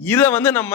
இதை வந்து நம்ம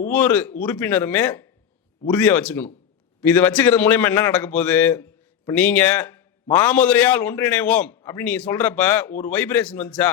ஒவ்வொரு உறுப்பினருமே உறுதியாக வச்சுக்கணும். இது வச்சுக்கிறது மூலயமா என்ன நடக்க போகுது? இப்போ நீங்கள் மாமதுரையால் ஒன்றிணைவோம் அப்படின்னு நீங்கள் சொல்கிறப்ப ஒரு வைப்ரேஷன் வந்துச்சா?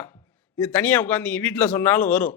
இது தனியாக உட்காந்து நீங்கள் வீட்டில் சொன்னாலும் வரும்.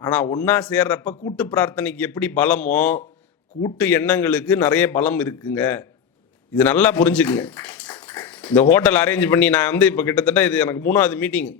ஆனால் ஒன்றா சேர்றப்ப கூட்டு பிரார்த்தனைக்கு எப்படி பலமோ கூட்டு எண்ணங்களுக்கு நிறைய பலம் இருக்குங்க. இது நல்லா புரிஞ்சுக்குங்க. இந்த ஹோட்டல் அரேஞ்ச் பண்ணி நான் வந்து இப்போ கிட்டத்தட்ட இது எனக்கு 3வது மீட்டிங்.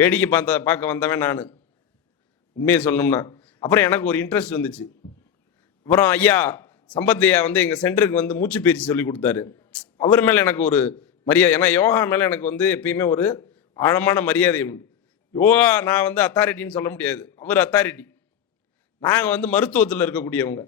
வேடிக்கை பார்க்க வந்தவன் நான், உண்மையை சொல்லணும்னா. அப்புறம் எனக்கு ஒரு இன்ட்ரெஸ்ட் வந்துச்சு. அப்புறம் ஐயா சம்பத்தையா வந்து எங்கள் சென்டருக்கு வந்து மூச்சு பயிற்சி சொல்லி கொடுத்தாரு. அவர் மேலே எனக்கு ஒரு மரியாதை. ஏன்னா யோகா மேலே எனக்கு வந்து எப்பயுமே ஒரு ஆழமான மரியாதை உண்டு. யோகா நான் வந்து அத்தாரிட்டின்னு சொல்ல முடியாது, அவர் அத்தாரிட்டி. நாங்கள் வந்து மருத்துவத்தில் இருக்கக்கூடியவங்க,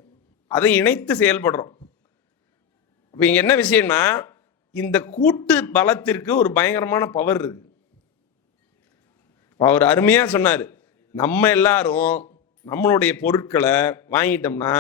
அதை இணைத்து செயல்படுறோம். இப்போ இங்கே என்ன விஷயம்னா, இந்த கூட்டு பலத்திற்கு ஒரு பயங்கரமான பவர் இருக்கு. அவர் அருமையாக சொன்னார், நம்ம எல்லாரும் நம்மளுடைய பொருட்களை வாங்கிட்டோம்னா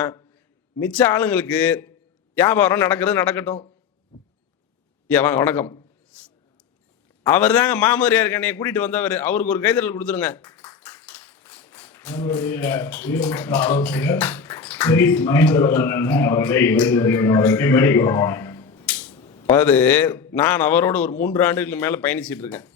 மிச்ச ஆளுங்களுக்கு வியாபாரம் நடக்கட்டும். வாங்க, வணக்கம். அவர் தாங்க மாமதுரையார் கண்ணையை கூட்டிட்டு வந்தவர். அவருக்கு ஒரு கைதறல் கொடுத்துருங்க. அதாவது நான் அவரோட ஒரு 3 ஆண்டுகளுக்கு மேலே பயணிச்சுட்டு இருக்கேன்.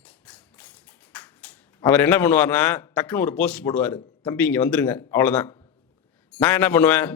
அவர் என்ன பண்ணுவார்னா, டக்குன்னு ஒரு போஸ்ட் போடுவார், தம்பி இங்கே வந்துருங்க, அவ்வளோதான். நான் என்ன பண்ணுவேன்,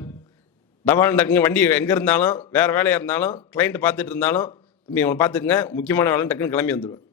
டபால் டக்குங்க வண்டி எங்கே இருந்தாலும், வேறு வேலையாக இருந்தாலும், கிளைண்ட்டு பார்த்துட்டு இருந்தாலும், தம்பி அவங்களை பார்த்துக்குங்க, முக்கியமான வேலை, டக்குன்னு கிளம்பி வந்துடுவேன்.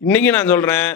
இன்றைக்கி நான் சொல்கிறேன்,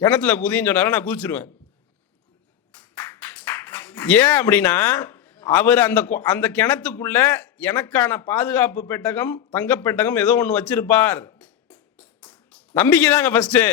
கிணத்துல குதின்னு சொன்னார நான் குதிச்சிருவேன். ஏன் அப்படின்னா, அவர் அந்த கிணத்துக்குள்ள எனக்கான பாதுகாப்பு பெட்டகம், தங்க பெட்டகம் ஏதோ ஒன்று வச்சிருப்பார். நம்பிக்கை தாங்க ஃபர்ஸ்ட்.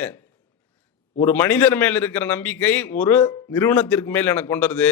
ஒரு மனிதர் மேல் இருக்கிற நம்பிக்கை ஒரு நிறுவனத்திற்கு மேல் எனக்கு கொண்டது.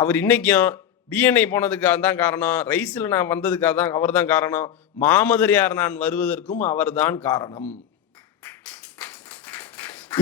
அவர் இன்னைக்கும் பிஎன்ஐ போனதுக்காக தான் காரணம், ரைஸில் நான் வந்ததுக்காக தான் அவர் தான் காரணம், மாமதுரையார் நான் வருவதற்கும் அவர் தான் காரணம்.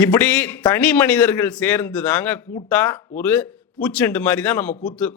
இப்படி தனி மனிதர்கள் சேர்ந்து தாங்க கூட்டா ஒரு பூச்செண்டு மாதிரி தான் நம்ம கோத்து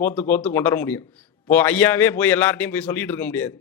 கொண்டு வர முடியும். இப்போ ஐயாவே போய் எல்லார்ட்டையும் போய் சொல்லிட்டு இருக்க முடியாது.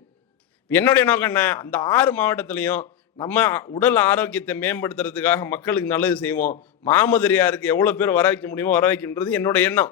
என்னுடைய நோக்கம் என்ன, அந்த 6 மாவட்டத்திலையும் நம்ம உடல் ஆரோக்கியத்தை மேம்படுத்துறதுக்காக மக்களுக்கு நல்லது செய்வோம். மாமதுரையாருக்கு எவ்வளோ பேர் வர வைக்க முடியுமோ வர வைக்கின்றது என்னோட எண்ணம்.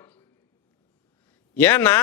ஏன்னா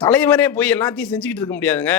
தலைவரே போய் எல்லாத்தையும் செஞ்சுக்கிட்டு இருக்க முடியாதுங்க.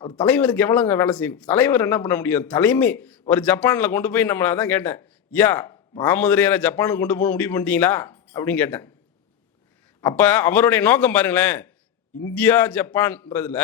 அவர் தலைவருக்கு எவ்வளோங்க வேலை செய்யும்? தலைவர் என்ன பண்ண முடியும்? தலைமை ஒரு ஜப்பானில் கொண்டு போய் நம்மளை தான் கேட்டேன், ஐயா மாமதுரையாரை ஜப்பானுக்கு கொண்டு போக முடிவு பண்ணிட்டீங்களா அப்படின்னு கேட்டேன். அப்போ அவருடைய நோக்கம் பாருங்களேன், இந்தியா ஜப்பான்ன்றதுல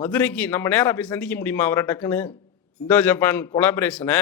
மதுரைக்கு நம்ம நேராக போய் சந்திக்க முடியுமா அவரை? டக்குன்னு இந்தோ ஜப்பான் கொலாபரேஷனை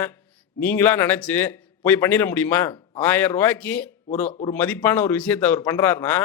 நீங்களா நினச்சி போய் பண்ணிட முடியுமா? 1000 ரூபாய்க்கு ஒரு மதிப்பான ஒரு விஷயத்தை அவர் பண்ணுறாருன்னா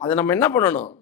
அதை நம்ம என்ன பண்ணணும்?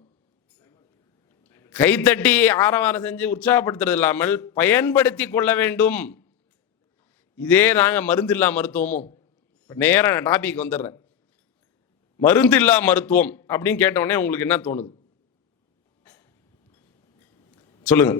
கைத்தட்டி ஆரவாரம் செஞ்சு உற்சாகப்படுத்துறது இல்லாமல் பயன்படுத்தி கொள்ள வேண்டும். இதே நாங்கள் மருந்தில்லா மருத்துவமும். நேராக நான் டாபிக் வந்துடுறேன். மருந்தில்லா மருத்துவம் அப்படின்னு கேட்டவுடனே உங்களுக்கு என்ன தோணுது சொல்லுங்க?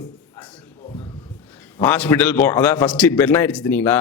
ஹாஸ்பிட்டல் அதான் ஃபர்ஸ்ட். இப்போ என்ன ஆயிடுச்சு தெரியுங்களா,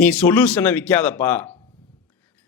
நீ சொல்யூஷனை விற்காதப்பா,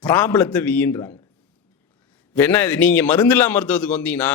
ப்ராப்ளத்தை வியின்றாங்க. இப்போ என்ன, நீங்கள் மருந்தில்லா மருத்துவத்துக்கு வந்தீங்கன்னா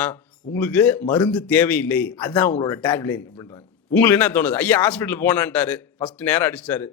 உங்களுக்கு மருந்து தேவையில்லை, அதுதான் உங்களோட டேக்லைன் அப்படின்றாங்க. உங்களுக்கு என்ன தோணுது? ஐயா ஹாஸ்பிட்டல் போனான்ட்டாரு, ஃபர்ஸ்ட் நேரம் அடிச்சிட்டாரு,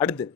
அடுத்து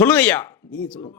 சொல்லுங்க ஐயா, நீங்க சொல்லுங்க.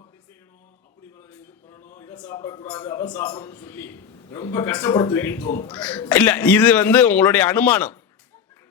இல்ல, இது வந்து உங்களுடைய அனுமானம்.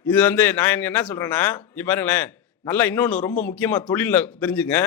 இது வந்து நான் என்ன சொல்றேன்னா, இங்க பாருங்களேன், நல்லா இன்னொன்று ரொம்ப முக்கியமாக தொழிலில் தெரிஞ்சுங்க.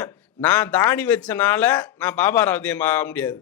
நான் தாடி வச்சனால நான் பாபா ராவதியம் ஆக முடியாது,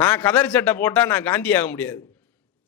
நான் கதர் சட்டை போட்டால் நான் காந்தி ஆக முடியாது.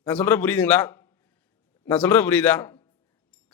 நான் சொல்கிற புரியுதுங்களா? நான் சொல்கிற புரியுதா?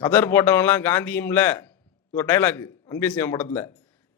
கதர் போட்டவங்களாம் காந்தியும் இல்லை. ஒரு டைலாக் அன்பே சிவம் படத்தில்,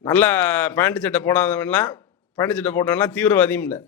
நல்லா பேண்ட் சட்டை போடாதவன்லாம், பேண்ட் சட்டை போட்டவன்லாம் தீவிரவாதியும் இல்லை.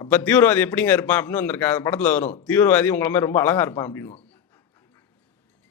அப்போ தீவிரவாதி எப்படிங்க இருப்பான் அப்படின்னு அந்த படத்தில் வரும், தீவிரவாதி உங்களை மாதிரி ரொம்ப அழகாக இருப்பான் அப்படின்வான்.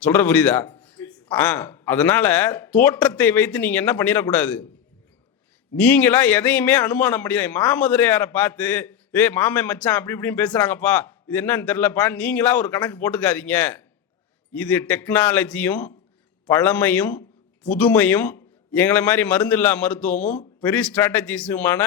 சொல்கிற புரியுதா? அதனால தோற்றத்தை வைத்து நீங்கள் என்ன பண்ணிடக்கூடாது, நீங்களா எதையுமே அனுமானம் பண்ணிடுங்க. மாமதுரையாரை பார்த்து மாமே மச்சான் அப்படி இப்படின்னு பேசுகிறாங்கப்பா, இது என்னன்னு தெரிலப்பா, நீங்களா ஒரு கணக்கு போட்டுக்காதீங்க. இது டெக்னாலஜியும் பழமையும் புதுமையும் எங்களை மாதிரி மருந்தில்லா மருத்துவமும் பெரிய ஸ்ட்ராட்டஜிஸுமான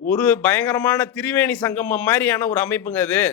ஒரு பயங்கரமான திரிவேணி சங்கமம் மாதிரியான ஒரு அமைப்புங்க அது.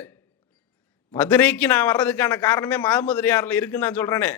மதுரைக்கு நான் வர்றதுக்கான காரணமே மாமதுரையாரில் இருக்குன்னு நான் சொல்கிறேனே.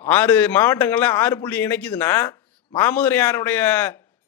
6 மாவட்டங்களில் 6 புள்ளி இணைக்குதுன்னா மாமதுரையாருடைய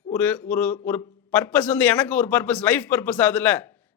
ஒரு ஒரு ஒரு பர்பஸ் வந்து எனக்கு ஒரு பர்பஸ், லைஃப் பர்பஸ் ஆகுதுல்ல.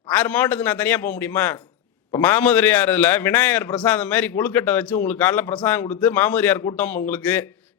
6 மாவட்டத்துக்கு நான் தனியாக போக முடியுமா? இப்போ மாமதுரையாரில் விநாயகர் பிரசாதம் மாதிரி கொழுக்கட்டை வச்சு உங்களுக்கு காலைல பிரசாதம் கொடுத்து மாமதுரையார் கூட்டம் உங்களுக்கு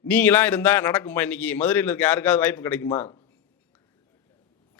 நீங்களாம் இருந்தால் நடக்குமா? இன்னைக்கு மதுரையில் இருக்க யாருக்காவது வாய்ப்பு கிடைக்குமா?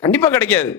கண்டிப்பாக கிடைக்காது.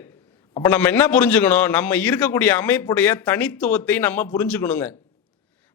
அப்போ நம்ம என்ன புரிஞ்சுக்கணும்? நம்ம இருக்கக்கூடிய அமைப்புடைய தனித்துவத்தை நம்ம புரிஞ்சுக்கணுங்க.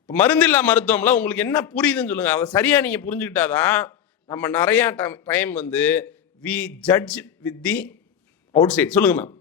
இப்போ மருந்தில்லா மருத்துவம்ல உங்களுக்கு என்ன புரியுதுன்னு சொல்லுங்க. அதை சரியாக நீங்கள் புரிஞ்சுக்கிட்டாதான் நம்ம நிறையா டைம் வந்து we judge with the outside. சொல்லுங்க மேம்.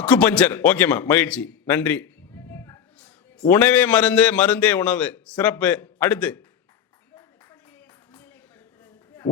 அக்குபஞ்சர். ஓகே மேம், மகிழ்ச்சி, நன்றி. உணவே மருந்து, மருந்தே உணவு. சிறப்பு. அடுத்து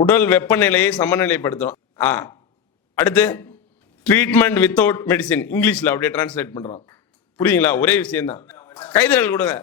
உடல் வெப்பநிலையை சமநிலைப்படுத்தும். அடுத்து ட்ரீட்மெண்ட் வித்தவுட் மெடிசின். இங்கிலீஷ்ல அப்படியே டிரான்ஸ்லேட் பண்றோம். புரியுங்களா? ஒரே விஷயம் தான். கைதறல் கொடுங்க.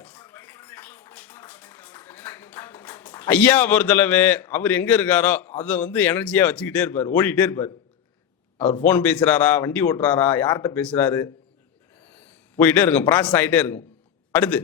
ஐயாவை பொறுத்தளவு அவர் எங்க இருக்காரோ அதை வந்து எனர்ஜியா வச்சுக்கிட்டே இருப்பார், ஓடிக்கிட்டே இருப்பார். அவர் ஃபோன் பேசுறாரா, வண்டி ஓட்டுறாரா, யார்கிட்ட பேசுறாரு, போயிட்டே இருக்கும், ப்ராசஸ் ஆகிட்டே இருக்கும். அடுத்து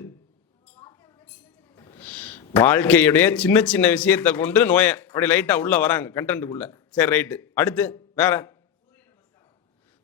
வாழ்க்கையுடைய சின்ன சின்ன விஷயத்தை கொண்டு நோயை அப்படி லைட்டா உள்ள வராங்க கண்டென்ட்டுக்குள்ள. சரி, ரைட்டு. அடுத்து வேற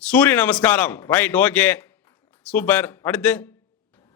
சூரிய நமஸ்காரம். Right, okay, super. அடுத்து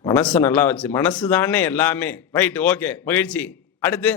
மனசை நல்லா வச்சு, மனசு தானே எல்லாமே. ரைட், ஓகே, மகிழ்ச்சி. அடுத்து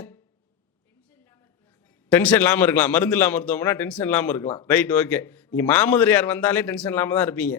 டென்ஷன் இல்லாமல் இருக்கலாம். மருந்து இல்லாமல் மருத்துவம்னா டென்ஷன் இல்லாமல் இருக்கலாம். Right, okay. நீங்கள் மாமதுரையார் வந்தாலே டென்ஷன் இல்லாமல் தான் இருப்பீங்க.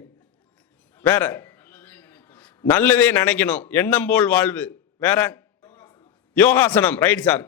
வேற நல்லதே நினைக்கணும், எண்ணம் போல் வாழ்வு. வேற யோகாசனம். Right sir.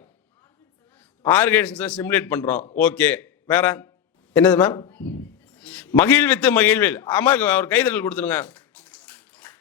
ஆர்கனைசேஷன்ஸை ஸ்டிமுலேட் பண்ணுறோம். ஓகே. வேற என்னது மேம்? மகிழ்வித்து மகிழ்வில். ஆமாம், ஒரு கைதறல் கொடுத்துருங்க.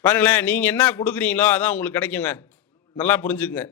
பாருங்களேன், நீங்கள் என்ன கொடுக்குறீங்களோ அதான் உங்களுக்கு கிடைக்குங்க. நல்லா புரிஞ்சுக்குங்க.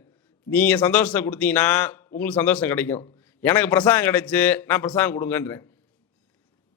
நீங்கள் சந்தோஷத்தை கொடுத்தீங்கன்னா உங்களுக்கு சந்தோஷம் கிடைக்கும். எனக்கு பிரசாதம் கிடைச்சி நான் பிரசாதம் கொடுங்கன்றேன்.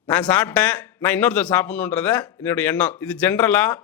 நான் சாப்பிட்டேன், நான் இன்னொருத்தர் சாப்பிடணுன்றத என்னோட எண்ணம். இது ஜென்ரலாக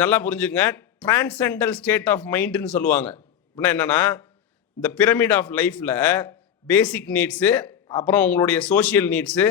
நல்லா புரிஞ்சுக்குங்க. டிரான்செண்டல் ஸ்டேட் ஆஃப் மைண்டுன்னு சொல்லுவாங்க. அப்படின்னா என்னன்னா, இந்த பிரமிட் ஆஃப் லைஃப்பில் பேசிக் நீட்ஸு, அப்புறம் உங்களுடைய social needs,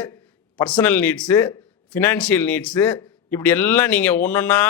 personal needs, financial needs, இப்படி எல்லாம் நீங்கள் ஒன்றொன்னா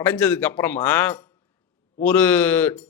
அடைஞ்சதுக்கு அப்புறமா ஒரு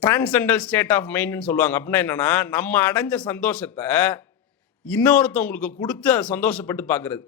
டிரான்செண்டல் ஸ்டேட் ஆஃப் மைண்டுன்னு சொல்லுவாங்க. அப்படின்னா என்னன்னா, நம்ம அடைஞ்ச சந்தோஷத்தை இன்னொருத்தவங்களுக்கு கொடுத்து அதை சந்தோஷப்பட்டு பார்க்கறது.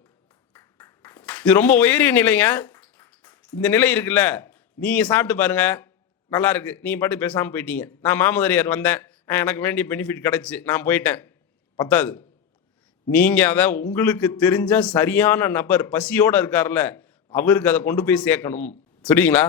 இது ரொம்ப உயரிய நிலைங்க. இந்த நிலை இருக்குல்ல, நீங்கள் சாப்பிட்டு பாருங்க, நல்லா இருக்கு, நீங்கள் பாட்டு பேசாமல் போயிட்டீங்க. நான் மாமதுரையார் வந்தேன், எனக்கு வேண்டிய பெனிஃபிட் கிடச்சி, நான் போயிட்டேன், பத்தாது. நீங்கள் அதை உங்களுக்கு தெரிஞ்ச சரியான நபர் பசியோடு இருக்கார்ல, அவருக்கு அதை கொண்டு போய் சேர்க்கணும். சரிங்களா?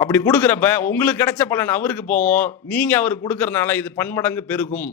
அப்படி கொடுக்குறப்ப உங்களுக்கு கிடைச்ச பலன் அவருக்கு போவோம், நீங்கள் அவருக்கு கொடுக்கறனால இது பன்மடங்கு பெருகும்.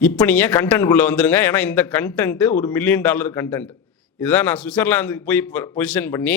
இப்போ நீங்கள் கண்டென்ட்குள்ளே வந்துருங்க. ஏன்னா இந்த கண்டென்ட் ஒரு $1 மில்லியன் கண்டென்ட். இதுதான் நான் சுவிட்சர்லாந்துக்கு போய் பொசிஷன் பண்ணி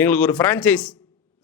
எங்களுக்கு ஒரு ஃப்ரான்ச்சைஸ்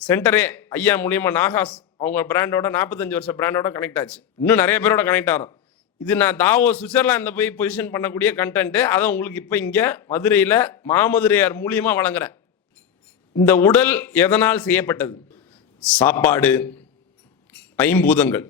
சென்டரே ஐயா மூலியமாக நாகாஸ் அவங்க பிராண்டோட 45 வருஷம் பிராண்டோட கனெக்ட் ஆச்சு. இன்னும் நிறைய பேரோட கனெக்ட் ஆகும். இது நான் தாவோ சுவிட்சர்லாந்தில் போய் பொசிஷன் பண்ணக்கூடிய கண்டென்ட். அதை உங்களுக்கு இப்போ இங்கே மதுரையில் மாமதுரையார் மூலியமாக வழங்குறேன். இந்த உடல் எதனால் செய்யப்பட்டது? சாப்பாடு, ஐம்பூதங்கள்.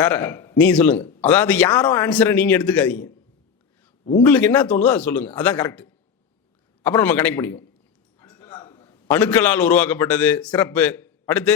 வேற நீங்க சொல்லுங்க. அதாவது யாரோ ஆன்சரை நீங்க எடுத்துக்காதீங்க, உங்களுக்கு என்ன தோணுதோ அதை சொல்லுங்க, அதான் கரெக்ட். அப்புறம் நம்ம கனெக்ட் பண்ணிக்குவோம். அணுக்களால் உருவாக்கப்பட்டது. சிறப்பு. அடுத்து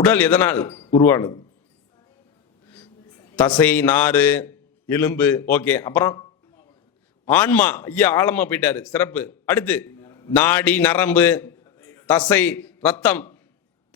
உடல் எதனால் உருவானது? தசை, நாறு, எலும்பு. ஓகே. அப்புறம் ஆன்மா. ஐயா ஆழமா போயிட்டாரு. சிறப்பு. அடுத்து நாடி, நரம்பு, தசை, ரத்தம்,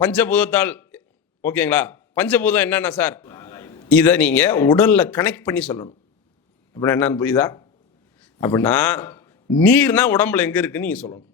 பஞ்சபூதத்தால். ஓகேங்களா? பஞ்சபூதம் என்னன்னா சார், இதை நீங்க உடல்ல கனெக்ட் பண்ணி சொல்லணும். அப்படின்னா என்னன்னு புரியுதா? அப்படின்னா நீர்னா உடம்புல எங்க இருக்குன்னு நீங்க சொல்லணும்,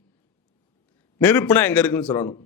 நெருப்புனா எங்க இருக்குன்னு சொல்லணும்.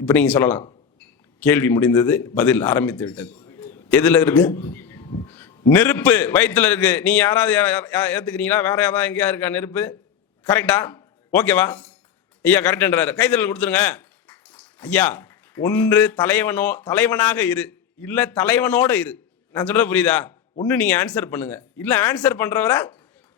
இப்ப நீங்க சொல்லலாம். கேள்வி முடிந்தது, பதில் ஆரம்பித்து விட்டது. எதுல இருக்கு? நெருப்பு வயிற்றுல இருக்கு. நீங்க யாராவது ஏத்துக்கிறீங்களா? வேற யாராவது எங்கேயா இருக்கா நெருப்பு? கரெக்டா? ஓகேவா? ஐயா கரெக்ட்ன்றாரு. கைதறல் கொடுத்துருங்க. ஐயா, ஒன்று தலைவனாக இரு, இல்ல தலைவனோட இரு. நான் சொல்றது புரியுதா? ஒன்று நீங்க ஆன்சர் பண்ணுங்க, இல்ல ஆன்சர் பண்றவரை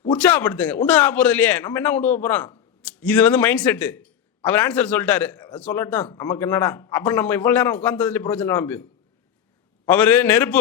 உற்சாகப்படுத்துங்க. ஒன்றும் ஆக போறது இல்லையே, நம்ம என்ன கொண்டு போறோம்? இது மைண்ட் செட்டு. அவர் ஆன்சர் சொல்லிட்டாரு, சொல்லட்டும், நமக்கு என்னடா. அப்புறம் நம்ம இவ்வளவு நேரம் உட்கார்ந்ததுல பிரயோஜனம் போயிடும். அவரு நெருப்பு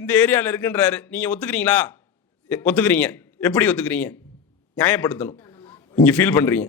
இந்த ஏரியாவில் இருக்குன்றாரு. நீங்க ஒத்துக்கிறீங்களா? ஒத்துக்கிறீங்க. எப்படி ஒத்துக்கிறீங்க? நியாயப்படுத்தணும். நீங்க ஃபீல் பண்றீங்க.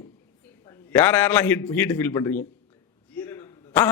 யாரெல்லாம் ஹீட் ஃபீல் பண்றீங்க?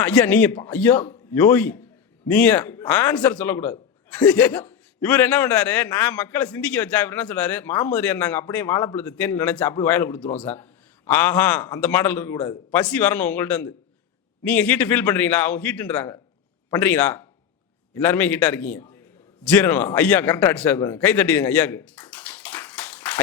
ஐயா நீங்க ஐயா யோகி, நீங்க ஆன்சர் சொல்லக்கூடாது. இவர் என்ன பண்றாரு, நான் மக்களை சிந்திக்க வச்சா இவர் என்ன சொல்றாரு, மாமதுரையார் நாங்கள் அப்படியே வாழைப்பழத்தை தேன் நினைச்சு அப்படி வாயில கொடுத்துருவோம் சார். ஆஹா, அந்த மாடல் இருக்கக்கூடாது. பசி வரணும் உங்கள்ட்ட இருந்து. நீங்க ஹீட்டு ஃபீல் பண்றீங்களா? அவங்க ஹீட்டுன்றாங்க. பண்றீங்களா? எல்லாருமே ஹீட்டா இருக்கீங்க. ஜீரணமா ஐயா கரெக்டாக அடிச்சாரு, கை தட்டிடுங்க ஐயாவுக்கு.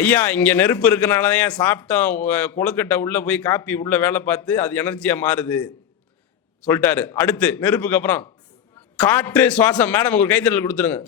ஐயா இங்க நெருப்பு இருக்கனால தான் சாப்பிட்டோம், கொழுக்கட்டை உள்ள போய் காப்பி உள்ள வேலை பார்த்து அது எனர்ஜியா மாறுது சொல்லிட்டாரு. அடுத்து நெருப்புக்கு அப்புறம் காற்று, சுவாசம். மேடம் ஒரு கைத்தட்டல் கொடுத்துருங்க.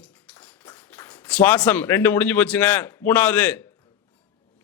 சுவாசம் 2 முடிஞ்சு போச்சுங்க. 3வது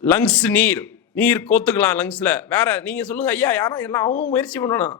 லங்ஸ், நீர். நீர் கோத்துக்கலாம் லங்ஸ்ல. வேற நீங்க சொல்லுங்க ஐயா. யாரும் எல்லாம் அவங்க முயற்சி பண்ணணும்.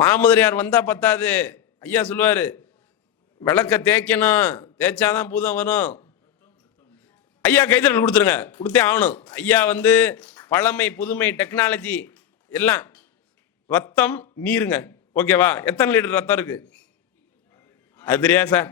மாமதுரையார் வந்தா பத்தாது. ஐயா சொல்லுவாரு, விளக்க தேய்க்கணும், தேய்ச்சாதான் பூதம் வரும். ஐயா கைத்தட்டல் கொடுத்துருங்க, கொடுத்தே ஆகணும். ஐயா பழமை, புதுமை, டெக்னாலஜி எல்லாம். ரத்தம், நீருங்க. ஓகேவா? எத்தனை லிட்டர் ரத்தம் இருக்கு அது தெரியாது சார்.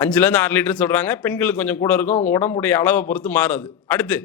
5லேருந்து 6 லிட்டர் சொல்றாங்க. பெண்களுக்கு கொஞ்சம் கூட இருக்கும், உங்க உடம்புடைய அளவை பொறுத்து மாறுது. அடுத்து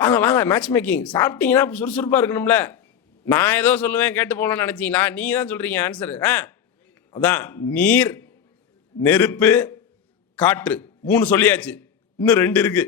வாங்க மேட்ச் மேக்கிங். சாப்பிட்டீங்கன்னா சுறுசுறுப்பா இருக்கணும்ல. நான் ஏதோ சொல்லுவேன் கேட்டு போகலாம்னு நினைச்சீங்களா? நீங்க தான் சொல்றீங்க ஆன்சர். அதான் நீர், நெருப்பு, காற்று. 3 சொல்லியாச்சு. இன்னும் 2 இருக்கு.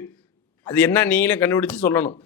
அது என்ன நீங்களே கண்டுபிடிச்சு சொல்லணும்.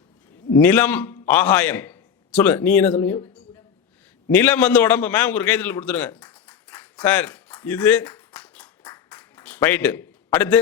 நிலம், ஆகாயம். சொல்லுங்க, நீங்க என்ன சொல்லுங்க? நிலம் உடம்பு. மேம் ஒரு கைத்தட்டல் கொடுத்துருங்க சார். இது ரைட்டு. அடுத்து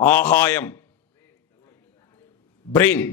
ஆகாயம், பிரெயின்.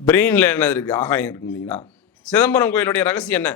பிரெயின்ல என்ன இருக்கு? ஆகாயம் இருக்குங்களா? சிதம்பரம் கோயிலுடைய ரகசியம் என்ன?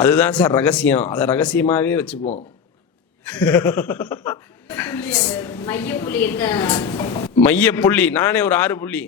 அதுதான் சார் ரகசியம். அதை ரகசியமாவே வச்சுக்குவோம். மைய புள்ளி. நானே ஒரு 6 புள்ளி,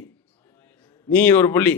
நீ ஒரு புள்ளி.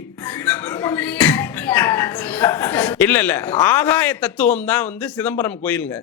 இல்ல ஆகாய தத்துவம் தான் சிதம்பரம் கோயிலுங்க.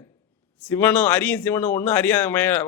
சிவனும் சிவனும் ஒன்று,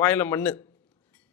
வாயில மண்ணு.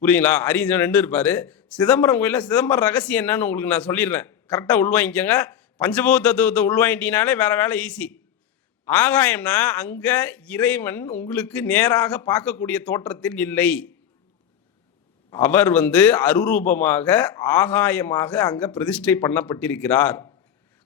புரியுங்களா? சிவன் 2 இருப்பாரு. சிதம்பரம் கோயில சிதம்பரம் ரகசியம் என்னன்னு உங்களுக்கு நான் சொல்லிடுறேன். கரெக்டாக உள்வாங்கிக்கங்க. பஞ்சபூத தத்துவத்தை உள்வாங்கிட்டீங்கனாலே வேற வேலை ஈஸி. ஆகாயம்னா அங்க இறைவன் உங்களுக்கு நேராக பார்க்கக்கூடிய தோற்றத்தில் இல்லை. அவர் அருரூபமாக, ஆகாயமாக அங்க பிரதிஷ்டை பண்ணப்பட்டிருக்கிறார்.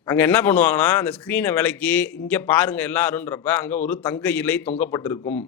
அங்க என்ன பண்ணுவாங்கன்னா, அந்த ஸ்கிரீனை விலக்கி இங்க பாருங்க எல்லாருன்றப்ப அங்க ஒரு தங்க இலை தொங்கப்பட்டிருக்கும்.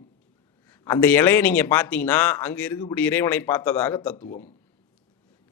அந்த இலையை நீங்க பார்த்தீங்கன்னா அங்க இருக்கக்கூடிய இறைவனை பார்த்ததாக தத்துவம்.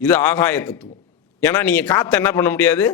இது ஆகாய தத்துவம். ஏன்னா நீங்க காத்த என்ன பண்ண முடியாது,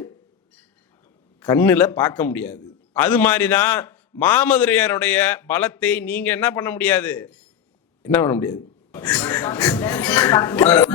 கண்ணுல பார்க்க முடியாது. அது மாதிரிதான் மாமதுரையாருடைய பலத்தை நீங்க என்ன பண்ண முடியாது.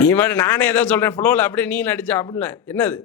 நீ நானே ஏதோ சொல்றேன் ஃப்ளோல, அப்படியே நீ நடிச்ச அப்படின்னா என்னது,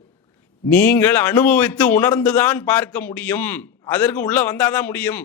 நீங்கள் அனுபவித்து உணர்ந்துதான் பார்க்க முடியும். அதற்கு உள்ள வந்தாதான் முடியும்.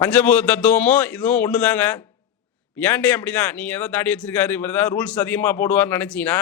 பஞ்சபூத தத்துவமும் இதுவும் ஒண்ணுதாங்க. ஏன்டே அப்படிதான். நீங்க ஏதோ தாடி வச்சிருக்காரு, இவர் ஏதாவது ரூல்ஸ் அதிகமா போடுவார்னு நினைச்சீங்கன்னா,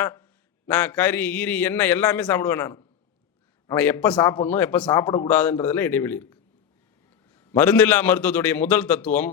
நான் கறி ஈரி எண்ணெய் எல்லாமே சாப்பிடுவேன் நான். ஆனா எப்ப சாப்பிடணும் எப்ப சாப்பிடக்கூடாதுன்றதுல இடைவெளி இருக்கு. மருந்தில்லா மருத்துவத்துடைய முதல் தத்துவம்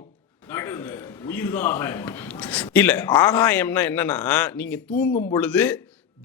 இல்ல. ஆகாயம்னா என்னன்னா, நீங்க தூங்கும் பொழுது,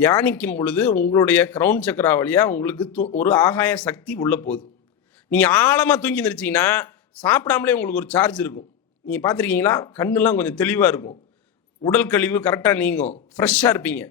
தியானிக்கும் பொழுது உங்களுடைய கிரவுன் சக்கரா வழியா உங்களுக்கு ஒரு ஆகாய சக்தி உள்ள போகுது. நீங்க ஆழமா தூங்கி நினைச்சீங்கன்னா சாப்பிடாமலே உங்களுக்கு ஒரு சார்ஜ் இருக்கும். நீங்க பார்த்துருக்கீங்களா? கண்ணுலாம் கொஞ்சம் தெளிவா இருக்கும், உடல் கழிவு கரெக்டா நீங்கும், ஃப்ரெஷ்ஷா இருப்பீங்க.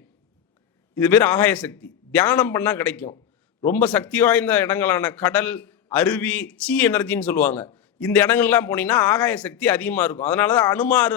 இது பேர் ஆகாய சக்தி. தியானம் பண்ணா கிடைக்கும். ரொம்ப சக்தி வாய்ந்த இடங்களான கடல், அருவி, சீ எனர்ஜின்னு சொல்லுவாங்க. இந்த இடங்கள்லாம் போனீங்கன்னா ஆகாய சக்தி அதிகமா இருக்கும். அதனாலதான் அனுமார்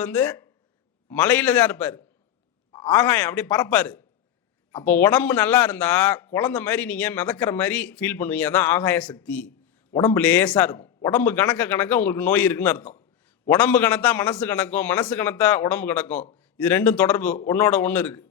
மலையில தான் இருப்பார், ஆகாயம் அப்படியே பறப்பாரு. அப்போ உடம்பு நல்லா இருந்தா குழந்தை மாதிரி நீங்க மிதக்கிற மாதிரி ஃபீல் பண்ணுவீங்க. அதான் ஆகாய சக்தி. உடம்பு லேசா இருக்கும். உடம்பு கணக்க உங்களுக்கு நோய் இருக்குன்னு அர்த்தம். உடம்பு கணத்தா மனசு கணக்கும், மனசு கணத்தா உடம்பு கிடக்கும். இது ரெண்டும் தொடர்பு ஒன்னோட ஒன்று இருக்கு.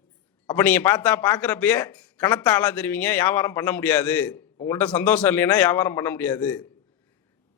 அப்போ நீங்க பார்க்குறப்பயே கணத்தா ஆளா தெரிவிங்க. வியாபாரம் பண்ண முடியாது. உங்கள்கிட்ட சந்தோஷம் இல்லைன்னா வியாபாரம் பண்ண முடியாது.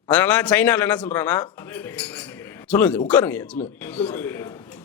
அதனால சைனால என்ன சொல்றானா, சொல்லுங்க உட்காருங்க சொல்லுங்க.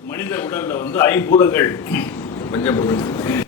மனித உடல்ல 5 பூதங்கள்,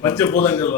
பஞ்சபூதங்கள்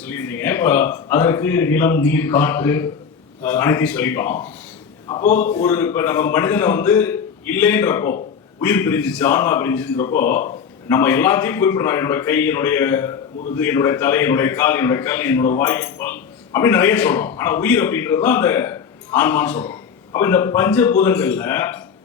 சொல்லியிருந்தீங்க. இப்போ அதற்கு நிலம், நீர், காற்று அனைத்தையும் சொல்லிட்டோம். அப்போ இப்ப நம்ம மனிதனை இல்லைன்றப்போ, உயிர் பிரிஞ்சிச்சு, ஆன்மா பிரிஞ்சுன்றப்போ நம்ம எல்லாத்தையும் குறிப்பிடணும். என்னோட கை, என்னுடைய முதுகு, என்னுடைய தலை, என்னுடைய கால், என்னுடைய கல், என்னோட வாய், அப்படின்னு நிறைய சொல்றோம். ஆனா உயிர் அப்படின்றதுதான் அந்த ஆன்மான்னு சொல்றோம். அப்ப இந்த பஞ்சபூதங்கள்ல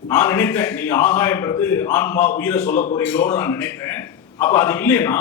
நான் நினைத்தேன் நீங்க ஆகாயன்றது ஆன்மா, உயிரை சொல்ல போறீங்களோன்னு நான் நினைத்தேன். அப்ப அது இல்லைன்னா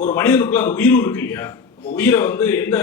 ஒரு மனிதனுக்குள்ள அந்த உயிரும் இருக்கு இல்லையா? அப்ப உயிரை எந்த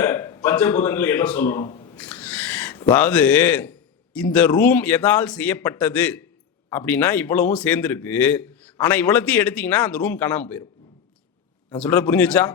பஞ்சபூதங்களை எதை சொல்லணும்? அதாவது இந்த ரூம் எதால் செய்யப்பட்டது அப்படின்னா இவ்வளவும் சேர்ந்துருக்கு. ஆனால் இவ்வளோத்தையும் எடுத்தீங்கன்னா அந்த ரூம் காணாமல் போயிடும். நான் சொல்கிறது புரிஞ்சுச்சா?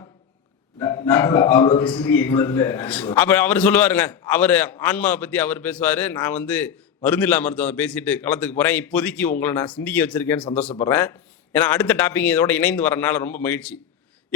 அப்போ அவர் சொல்லுவாருங்க, அவர் ஆன்மாவை பற்றி அவர் பேசுவார், நான் வந்து மருந்தில்லா மருத்துவம் பேசிட்டு களத்துக்கு போகிறேன். இப்போதைக்கு உங்களை நான் சிந்திக்க வச்சிருக்கேன்னு சந்தோஷப்படுறேன். ஏன்னா அடுத்த டாபிக் இதோட இணைந்து வரனால ரொம்ப மகிழ்ச்சி.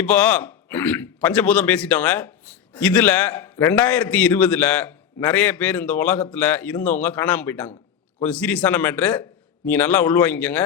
இப்போ பஞ்சபூதம் பேசிட்டோங்க. இதில் 2020 நிறைய பேர் இந்த உலகத்தில் இருந்தவங்க காணாமல் போயிட்டாங்க. கொஞ்சம் சீரியஸான மேட்ரு, நீங்கள் நல்லா உள்வாங்கிக்கங்க.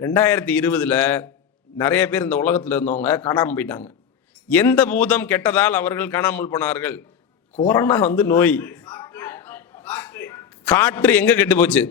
2020 நிறைய பேர் இந்த உலகத்தில் இருந்தவங்க காணாமல் போயிட்டாங்க. எந்த பூதம் கெட்டதால் அவர்கள் காணாமல் போனார்கள்? கொரோனா வந்து நோய். காற்று எங்கே கெட்டு போச்சு?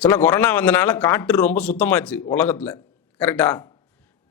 சொல்ல கொரோனா வந்தனால காற்று ரொம்ப சுத்தமாச்சு உலகத்தில், கரெக்டா?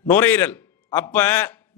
நுரையீரல். அப்போ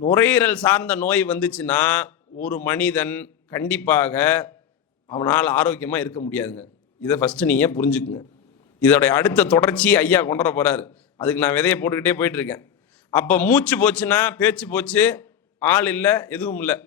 நுரையீரல் சார்ந்த நோய் வந்துச்சுன்னா ஒரு மனிதன் கண்டிப்பாக அவனால் ஆரோக்கியமாக இருக்க முடியாதுங்க. இதை ஃபஸ்ட்டு நீங்கள் புரிஞ்சுக்குங்க. இதோடைய அடுத்த தொடர்ச்சி ஐயா கொண்டு வர போகிறாரு. அதுக்கு நான் விதையை போட்டுக்கிட்டே போயிட்டுருக்கேன். அப்போ மூச்சு போச்சுன்னா பேச்சு போச்சு, ஆள் இல்லை, எதுவும் இல்லை.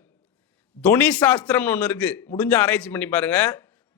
துணி சாஸ்திரம்னு ஒன்று இருக்குது, முடிஞ்ச ஆராய்ச்சி பண்ணி பாருங்க.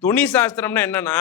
துணி சாஸ்திரம்னா என்னன்னா,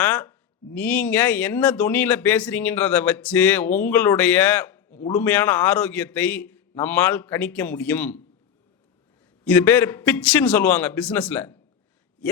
நீங்கள் என்ன துணியில் பேசுகிறீங்கன்றதை வச்சு உங்களுடைய முழுமையான ஆரோக்கியத்தை நம்மால் கணிக்க முடியும். இது பேர் பிச்சுன்னு சொல்லுவாங்க பிஸ்னஸில்.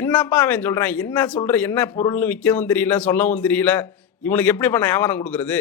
என்னப்பா அவன் சொல்கிறான், என்ன சொல்கிற, என்ன பொருள்னு விற்கவும் தெரியல, சொல்லவும் தெரியல, இவனுக்கு எப்படிப்பா நான் வியாபாரம் கொடுக்குறது?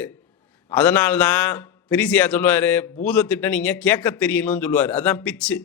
அதனால்தான் பெரிசியா சொல்லுவார், பூதத்திட்ட நீங்கள் கேட்க தெரியணும்னு சொல்லுவார். அதுதான் பிச்சு.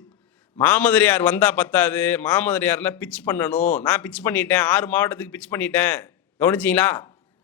மாமதுரையார் வந்தால் பத்தாது, மாமதுரையாரில் பிச் பண்ணணும். நான் பிச் பண்ணிட்டேன், 6 மாவட்டத்துக்கு பிச் பண்ணிட்டேன். கவனிச்சிங்களா?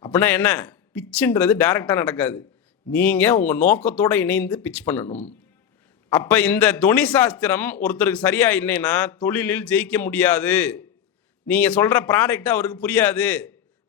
அப்படின்னா என்ன? பிச்சுன்றது டைரெக்டாக நடக்காது. நீங்கள் உங்கள் நோக்கத்தோடு இணைந்து பிச் பண்ணணும். அப்போ இந்த துணி சாஸ்திரம் ஒருத்தருக்கு சரியா இல்லைன்னா தொழிலில் ஜெயிக்க முடியாது. நீங்கள் சொல்கிற ப்ராடக்ட் அவருக்கு புரியாது.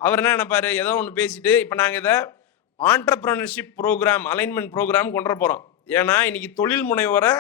அவர் என்ன நினைப்பாரு, ஏதோ ஒன்று பேசிட்டு, இப்போ நாங்கள் இதை ஆண்டர்பிரனர்ஷிப் ப்ரோக்ராம், அலைன்மெண்ட் ப்ரோக்ராம் கொண்டு வர போகிறோம். ஏன்னா இன்னைக்கு தொழில் முனைவோரை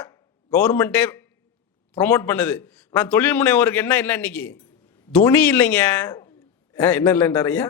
கவர்மெண்ட்டே ப்ரொமோட் பண்ணுது. ஆனால் தொழில் முனைவோருக்கு என்ன இல்லை இன்னைக்கு? துணி இல்லைங்க. என்ன இல்லைன்றார் ஐயா?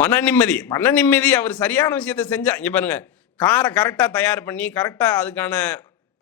மன நிம்மதி. மன நிம்மதி. அவர் சரியான விஷயத்தை செஞ்சா, இங்கே பாருங்க, காரை கரெக்டாக தயார் பண்ணி கரெக்டாக அதுக்கான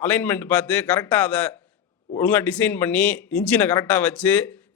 அலைன்மெண்ட் பார்த்து கரெக்டாக அதை ஒழுங்காக டிசைன் பண்ணி இன்ஜினை கரெக்டாக வச்சு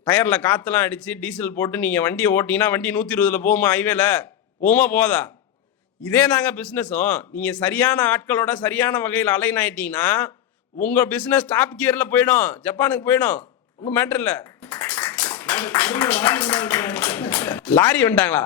டயரில் காற்றுலாம் அடித்து டீசல் போட்டு நீங்கள் வண்டியை ஓட்டிங்கன்னா வண்டி 120 போகுமா? ஹைவேல போகுமா? போதா? இதே தாங்க பிஸ்னஸும். நீங்கள் சரியான ஆட்களோட சரியான வகையில் அலைன் ஆகிட்டீங்கன்னா உங்கள் பிஸ்னஸ் டாப் கியரில் போயிடும், ஜப்பானுக்கு போயிடும். உங்கள் மேட்ரு இல்லை. லாரி வந்துட்டாங்களா?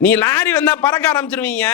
நீங்கள் லாரி வந்தால் பறக்க ஆரம்பிச்சிருவீங்க.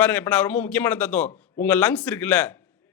பாருங்க, இப்போ நான் ரொம்ப முக்கியமான தத்துவம், உங்கள் லங்ஸ் இருக்குல்ல,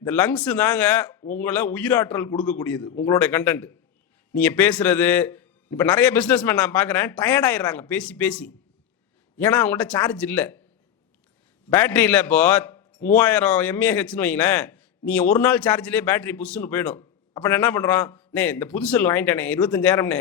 இந்த லங்ஸ் தாங்க உங்களை உயிராற்றல் கொடுக்கக்கூடியது. உங்களுடைய கண்டென்ட், நீங்கள் பேசுறது. இப்போ நிறைய பிஸ்னஸ்மேன் நான் பார்க்குறேன், டயர்ட் ஆயிடுறாங்க பேசி பேசி. ஏன்னா அவங்கள்ட்ட சார்ஜ் இல்லை, பேட்டரி இல்லை. இப்போ 3000 mAhன்னு வைங்களேன், நீங்கள் ஒரு நாள் சார்ஜ்லேயே பேட்டரி புஷ்ஷுன்னு போயிடும். அப்போ நான் என்ன பண்ணுறோம், இந்த புது செல் வாங்கிட்டானே 25,000ண்ணே,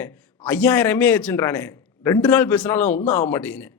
5000 mAhன்றானே, 2 நாள் பேசினாலும் ஒன்றும் ஆக மாட்டேங்குண்ணே,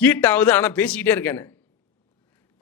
ஹீட் ஆகுது ஆனால் பேசிக்கிட்டே இருக்கேனே.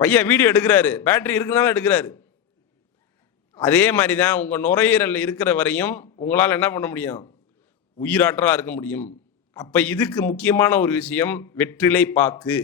பையன் வீடியோ எடுக்கிறாரு, பேட்டரி இருக்கிறனால எடுக்கிறாரு. அதே மாதிரி தான் உங்கள் நுரையீரல் இருக்கிற வரையும் உங்களால் என்ன பண்ண முடியும்? உயிராற்றலாக இருக்க முடியும். அப்போ இதுக்கு முக்கியமான ஒரு விஷயம் வெற்றிலை பாக்கு.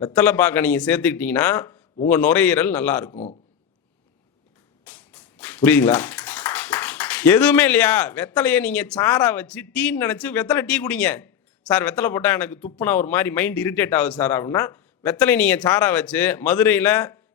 வெத்தலை பாக்கை நீங்கள் சேர்த்துக்கிட்டீங்கன்னா உங்கள் நுரையீரல் நல்லா இருக்கும். புரியுதுங்களா? எதுவுமே இல்லையா? வெத்தலையை நீங்கள் சாரா வச்சு டீன்னு நினச்சி வெத்தலை டீ குடிங்க. சார் வெத்தலை போட்டால் எனக்கு துப்புனா ஒரு மாதிரி மைண்ட் இரிட்டேட் ஆகுது சார் அப்படின்னா, வெத்தலை நீங்கள் சாரா வச்சு, மதுரையில்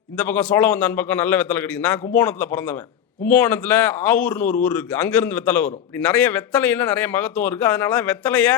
இந்த பக்கம் சோழவந்தான் பக்கம் நல்ல வெத்தலை கிடைக்குது. நான் கும்பகோணத்தில் பிறந்தவன். கும்பகோணத்தில் ஆவூர்னு ஒரு ஊர் இருக்குது, அங்கேருந்து வெத்தலை வரும். இப்படி நிறைய வெத்தலையில் நிறைய மகத்துவம் இருக்குது. அதனால தான் வெத்தலையை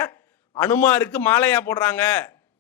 அனுமாருக்கு மாலையாக போடுறாங்க.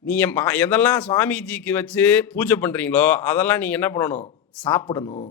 நீங்கள் எதெல்லாம் சுவாமிஜிக்கு வச்சு பூஜை பண்ணுறீங்களோ அதெல்லாம் நீங்கள் என்ன பண்ணணும்? சாப்பிடணும்.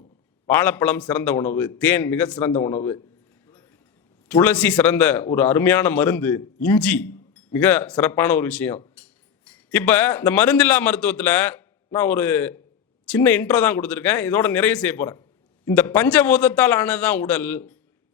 வாழைப்பழம் சிறந்த உணவு, தேன் மிக சிறந்த உணவு, துளசி சிறந்த ஒரு அருமையான மருந்து, இஞ்சி மிக சிறப்பான ஒரு விஷயம். இப்போ இந்த மருந்தில்லா மருத்துவத்தில் நான் ஒரு சின்ன இன்ட்ரோ தான் கொடுத்துருக்கேன், இதோட நிறைய செய்ய போகிறேன். இந்த பஞ்சபூதத்தால் ஆனதுதான் உடல்.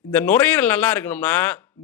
இந்த நுரையீரல் நல்லா இருக்கணும்னா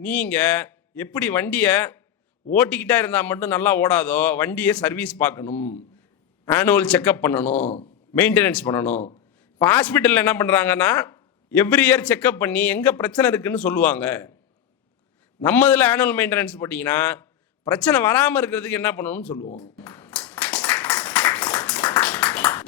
நீங்கள் எப்படி வண்டியை ஓட்டிக்கிட்டே இருந்தால் மட்டும் நல்லா ஓடாதோ, வண்டியை சர்வீஸ் பார்க்கணும், ஆனுவல் செக்கப் பண்ணணும், மெயின்டெனன்ஸ் பண்ணணும். இப்போ ஹாஸ்பிட்டலில் என்ன பண்ணுறாங்கன்னா எவ்ரி இயர் செக்கப் பண்ணி எங்கே பிரச்சனை இருக்குன்னு சொல்லுவாங்க. நம்ம இதில் ஆனுவல் மெயின்டெனன்ஸ் போட்டிங்கன்னா பிரச்சனை வராமல் இருக்கிறதுக்கு என்ன பண்ணணும்னு சொல்லுவோம்.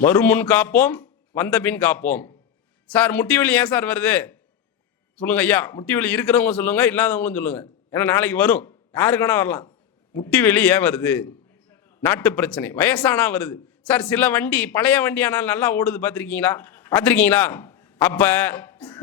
வருமுன் காப்போம், வந்த பின் காப்போம். சார் முட்டி வலி ஏன் சார் வருது சொல்லுங்க ஐயா. முட்டி வலி இருக்கிறவங்க சொல்லுங்க, இல்லாதவங்களும் சொல்லுங்க. ஏன்னா நாளைக்கு வரும், யாருக்கு வேணா வரலாம். முட்டி வலி ஏன் வருது? நாட்டு பிரச்சனை. வயசானா வருது சார். சில வண்டி பழைய வண்டி ஆனால் நல்லா ஓடுது, பார்த்துருக்கீங்களா? அப்ப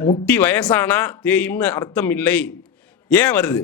முட்டி வயசானா தேயும்னு அர்த்தம் இல்லை. ஏன் வருது?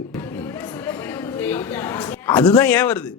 அதுதான் ஏன் வருது.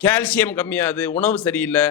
கால்சியம் கம்மியாகுது, உணவு சரியில்லை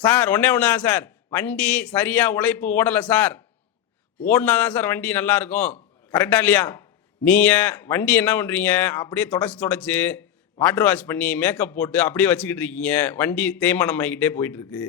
சார். ஒண்ணா சார், வண்டி சரியா உழைப்பு ஓடலை சார். ஓடினாதான் சார் வண்டி நல்லா இருக்கும். கரெக்டா இல்லையா? நீங்க வண்டி என்ன பண்றீங்க, அப்படியே தொடச்சு வாட்டர் வாஷ் பண்ணி மேக்கப் போட்டு அப்படியே வச்சுக்கிட்டு இருக்கீங்க. வண்டி தேய்மானம் ஆகிக்கிட்டே போயிட்டு இருக்கு.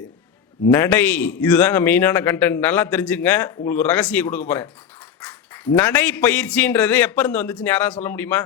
நடை, இதுதாங்க மெயினான கண்டென்ட். நல்லா தெரிஞ்சுங்க. உங்களுக்கு ஒரு ரகசியம் கொடுக்க போறேன். நடை பயிற்சின்றது எப்ப இருந்து வந்துச்சுன்னு யாராவது சொல்ல முடியுமா?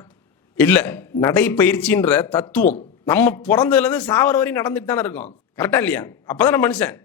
இல்ல, நடை பயிற்சின்ற தத்துவம் நம்ம பிறந்ததுல இருந்து சாவர வரையும் நடந்துட்டு தானே இருக்கோம். கரெக்டா இல்லையா? அப்பதான் நம்ம மனுஷன்.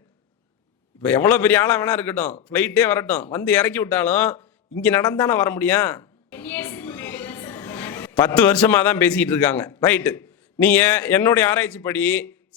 இப்ப எவ்வளவு பெரிய ஆளா வேணா இருக்கட்டும், ஃபிளைட்டே வரட்டும், வந்து இறக்கி விட்டாலும் இங்க நடந்தானே வர முடியும். 10 வருஷமா தான் பேசிட்டு இருக்காங்க. ரைட்டு. நீங்க என்னுடைய ஆராய்ச்சிப்படி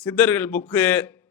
சித்தர்கள் புக்கு,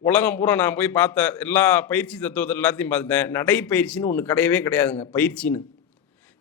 உலகம் பூரா நான் போய் பார்த்த எல்லா பயிற்சி தத்துவத்தை எல்லாத்தையும் பார்த்துட்டேன். நடைப்பயிற்சின்னு ஒன்று கிடையவே கிடையாதுங்க. பயிற்சின்னு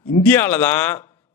இந்தியாவில் தான்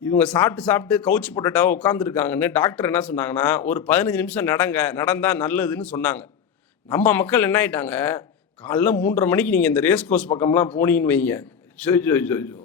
இவங்க சாப்பிட்டு கவுச்சி போட்டுட்டாவோ உட்காந்துருக்காங்கன்னு டாக்டர் என்ன சொன்னாங்கன்னா, ஒரு 15 நிமிஷம் நடந்தா நல்லதுன்னு சொன்னாங்க. நம்ம மக்கள் என்ன ஆயிட்டாங்க, காலைல 3:30 மணிக்கு நீங்கள் இந்த ரேஸ் கோர்ஸ் பக்கம்லாம் போனீங்கன்னு வைங்க, ஜோ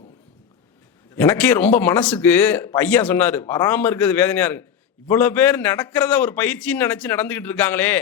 எனக்கே ரொம்ப மனசுக்கு ஐயா சொன்னார், வராமல் இருக்கிறது வேதனையாக இருக்கு. இவ்வளோ பேர் நடக்கிறத ஒரு பயிற்சின்னு நினச்சி நடந்துக்கிட்டு இருக்காங்களே.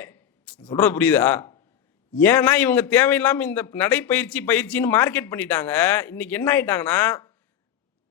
சொல்கிறது புரியுதா? ஏன்னா இவங்க தேவையில்லாமல் இந்த நடைப்பயிற்சின்னு மார்க்கெட் பண்ணிட்டாங்க. இன்னைக்கு என்ன ஆயிட்டாங்கன்னா,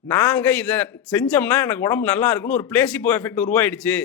நாங்கள் இதை செஞ்சோம்னா எனக்கு உடம்பு நல்லா இருக்குன்னு ஒரு பிளேசிபோ எஃபெக்ட் உருவாயிடுச்சு.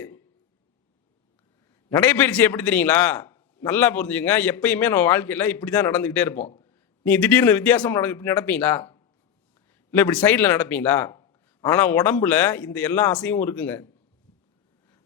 நடைப்பயிற்சி எப்படி தெரியுங்களா? நல்லா புரிஞ்சுங்க. எப்பயுமே நம்ம வாழ்க்கையில் இப்படி தான் நடந்துக்கிட்டே இருப்போம். நீ திடீர்னு வித்தியாசம் இப்படி நடப்பீங்களா? இல்லை இப்படி சைடில் நடப்பீங்களா? ஆனால் உடம்புல இந்த எல்லா அசைவும் இருக்குங்க.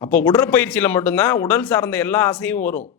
அப்போ உடற்பயிற்சியில் மட்டும்தான் உடல் சார்ந்த எல்லா அசைவும் வரும்.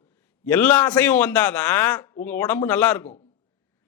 எல்லா அசைவும் வந்தாதான் உங்கள் உடம்பு நல்லா இருக்கும்.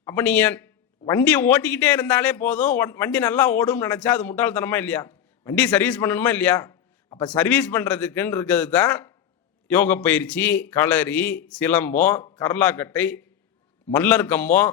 அப்போ நீங்கள் வண்டியை ஓட்டிக்கிட்டே இருந்தாலே போதும், வண்டி நல்லா ஓடும்னு நினச்சா அது முட்டாள்தனமா இல்லையா? வண்டி சர்வீஸ் பண்ணணுமா இல்லையா? அப்போ சர்வீஸ் பண்ணுறதுக்குன்னு இருக்கிறது தான் யோக பயிற்சி, களரி, சிலம்பம், கரலாக்கட்டை, மல்லர் கம்பம்.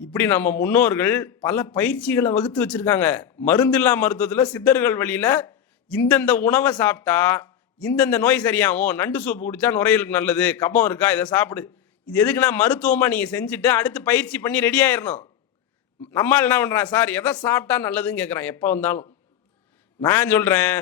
இப்படி நம்ம முன்னோர்கள் பல பயிற்சிகளை வகுத்து வச்சிருக்காங்க. மருந்தில்லா மருத்துவத்தில் சித்தர்கள் வழியில இந்தந்த உணவை சாப்பிட்டா இந்தந்த நோய் சரியாகும். நண்டு சூப்பு குடிச்சா நுரையீரலுக்கு நல்லது, கபம் இருக்கா இதை சாப்பிடு. இது எதுக்குன்னா மருத்துவமா நீங்க செஞ்சுட்டு அடுத்து பயிற்சி பண்ணி ரெடி ஆயிடணும். நம்மால் என்ன பண்றான், சார் எதை சாப்பிட்டா நல்லதுன்னு கேட்குறான் எப்போ வந்தாலும். நான் சொல்றேன்,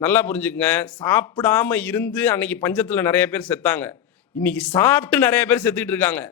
நல்லா புரிஞ்சுக்குங்க. சாப்பிடாம இருந்து அன்னைக்கு பஞ்சத்தில் நிறைய பேர் செத்தாங்க. இன்னைக்கு சாப்பிட்டு நிறைய பேர் செத்துக்கிட்டு இருக்காங்க.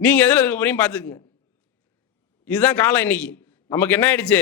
நீங்க எதில் இருக்க போறீங்க பார்த்துக்குங்க. இதுதான் காலம். இன்னைக்கு நமக்கு என்ன ஆயிடுச்சு,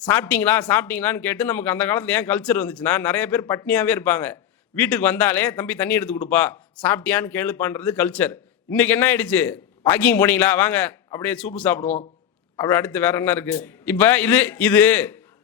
சாப்பிட்டீங்களான்னு கேட்டு நமக்கு அந்த காலத்தில் ஏன் கல்ச்சர் வந்துச்சுன்னா, நிறைய பேர் பட்னியாவே இருப்பாங்க. வீட்டுக்கு வந்தாலே தம்பி தண்ணி எடுத்து கொடுப்பா, சாப்பிட்டியான்னு கேளுப்பான்றது கல்ச்சர். இன்னைக்கு என்ன ஆயிடுச்சு, வாக்கிங் போனீங்களா வாங்க அப்படியே சூப்பு சாப்பிடுவோம், அப்படி அடுத்து வேற என்ன இருக்கு. இப்போ இது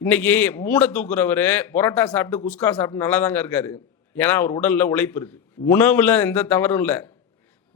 இன்னைக்கு மூடை தூக்குறவர் பொரோட்டா சாப்பிட்டு குஸ்கா சாப்பிட்டு நல்லா தாங்க இருக்காரு. ஏன்னா அவர் உடல்ல உழைப்பு இருக்கு. உணவுல எந்த தவறும் இல்லை.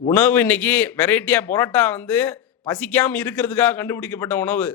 உணவு இன்னைக்கு வெரைட்டியா, பொரோட்டா பசிக்காம இருக்கிறதுக்காக கண்டுபிடிக்கப்பட்ட உணவு.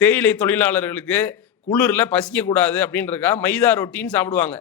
தேயிலை தொழிலாளர்களுக்கு குளிர்ல பசிக்க கூடாது அப்படின்றக்கா மைதா ரொட்டின்னு சாப்பிடுவாங்க.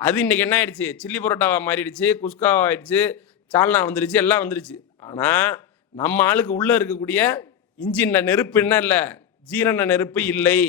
அது இன்னைக்கு என்ன ஆயிடுச்சு, சில்லி பரோட்டாவா மாறிடுச்சு, குஸ்காவா ஆயிடுச்சு, சால்னா வந்துருச்சு, எல்லாம் வந்துருச்சு. ஆனா நம்ம ஆளுக்கு உள்ள இருக்கக்கூடிய இன்ஜின்ல நெருப்பு என்ன இல்லை, ஜீரண நெருப்பு இல்லை.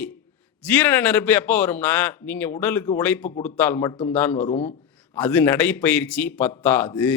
ஜீரண நெருப்பு எப்போ வரும்னா, நீங்க உடலுக்கு உழைப்பு கொடுத்தால் மட்டும்தான் வரும். அது நடைப்பயிற்சி பத்தாது,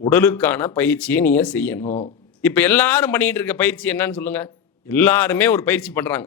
உடலுக்கான பயிற்சியை நீங்க செய்யணும். இப்ப எல்லாரும் பண்ணிட்டு இருக்க பயிற்சி என்னன்னு சொல்லுங்க. எல்லாருமே ஒரு பயிற்சி பண்றாங்க.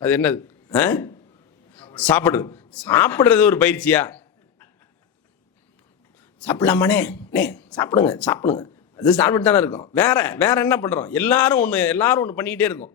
அது என்னது? சாப்பிடுறது ஒரு பயிற்சியா? சாப்பிடலாமானே, சாப்பிடுங்க அது சாப்பிட்டு தானே இருக்கும். வேற என்ன பண்றோம்? எல்லாரும் ஒண்ணு பண்ணிக்கிட்டே இருக்கோம்.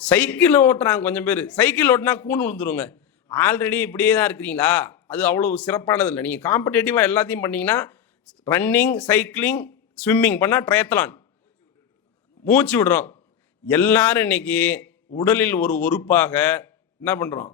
சைக்கிள் ஓட்டுறாங்க கொஞ்சம் பேர். சைக்கிள் ஓட்டினா கூண் விழுந்துருங்க. ஆல்ரெடி இப்படியே தான் இருக்கிறீங்களா, அது அவ்வளவு சிறப்பானது இல்லை. நீங்க காம்படேட்டிவா எல்லாத்தையும் பண்ணீங்கன்னா, ரன்னிங், சைக்கிளிங், ஸ்விம்மிங் பண்ணா ட்ரையத்லான், மூச்சு விடுறோம். எல்லாரும் இன்னைக்கு உடலில் ஒரு உறுப்பாக என்ன பண்றோம்,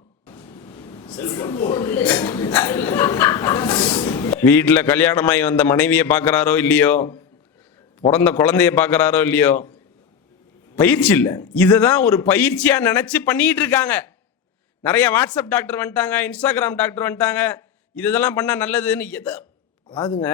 வீட்டில் கல்யாணமாகி வந்த மனைவியை பார்க்குறாரோ இல்லையோ, பிறந்த குழந்தைய பார்க்குறாரோ இல்லையோ, பயிற்சி இல்லை. இதை தான் ஒரு பயிற்சியாக நினச்சி பண்ணிட்டு இருக்காங்க. நிறைய வாட்ஸ்அப் டாக்டர் வந்துட்டாங்க, இன்ஸ்டாகிராம் டாக்டர் வந்துட்டாங்க. இதெல்லாம் பண்ணால் நல்லதுன்னு அதாவதுங்க,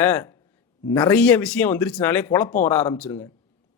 நிறைய விஷயம் வந்துருச்சுனாலே குழப்பம் வர ஆரம்பிச்சிருங்க.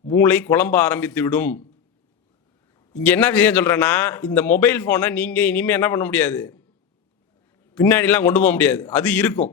மூளை குழம்ப ஆரம்பித்து விடும். இங்கே என்ன விஷயம் சொல்கிறேன்னா, இந்த மொபைல் ஃபோனை நீங்கள் இனிமேல் என்ன பண்ண முடியாது, பின்னாடிலாம் கொண்டு போக முடியாது, அது இருக்கும்.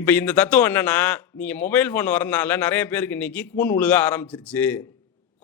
இப்போ இந்த தத்துவம் என்னன்னா, நீங்கள் மொபைல் ஃபோன் வரனால நிறைய பேருக்கு இன்னைக்கு கூன் உழுக ஆரம்பிச்சிருச்சு.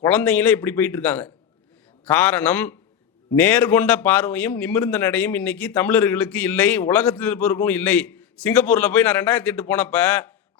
குழந்தைங்களே இப்படி போயிட்டு இருக்காங்க. காரணம், நேர்கொண்ட பார்வையும் நிமிர்ந்த நடையும் இன்னைக்கு தமிழர்களுக்கு இல்லை, உலகத்தில் இருப்பவர்களும் இல்லை. சிங்கப்பூரில் போய் நான் 2008 போனப்ப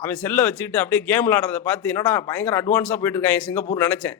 அவன் செல்லை வச்சுக்கிட்டு அப்படியே கேம் விளாடுறதை பார்த்து என்னடா பயங்கர அட்வான்ஸாக போயிட்டு இருக்கான் சிங்கப்பூர் நினச்சேன்.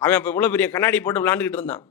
அவன் அப்போ இவ்வளோ பெரிய கண்ணாடி போட்டு விளாண்டுக்கிட்டு இருந்தான்.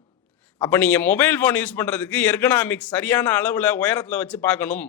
அப்போ நீங்கள் மொபைல் ஃபோன் யூஸ் பண்ணுறதுக்கு எர்கனாமிக்ஸ் சரியான அளவில் உயரத்தில் வச்சு பார்க்கணும்.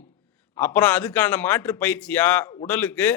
அப்புறம் அதுக்கான மாற்று பயிற்சியாக உடலுக்கு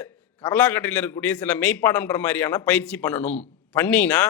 கரலாக்கட்டையில் இருக்கக்கூடிய சில மெய்ப்பாடம்ன்ற மாதிரியான பயிற்சி பண்ணணும். பண்ணினா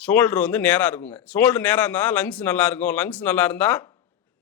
ஷோல்டர் வந்து நேராக இருக்குங்க. ஷோல்டர் நேராக இருந்தால் தான் லங்ஸ் நல்லா இருக்கும். லங்ஸ் நல்லா இருந்தால்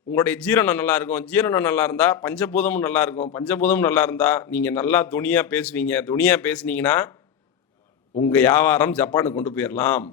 உங்களுடைய ஜீரணம் நல்லா இருக்கும். ஜீரணம் நல்லா இருந்தால் பஞ்சபூதமும் நல்லா இருக்கும். பஞ்சபூதமும் நல்லா இருந்தால் நீங்கள் நல்லா துணியாக பேசுவீங்க. துணியாக பேசுனீங்கன்னா உங்கள் வியாபாரம் ஜப்பானுக்கு கொண்டு போயிடலாம்.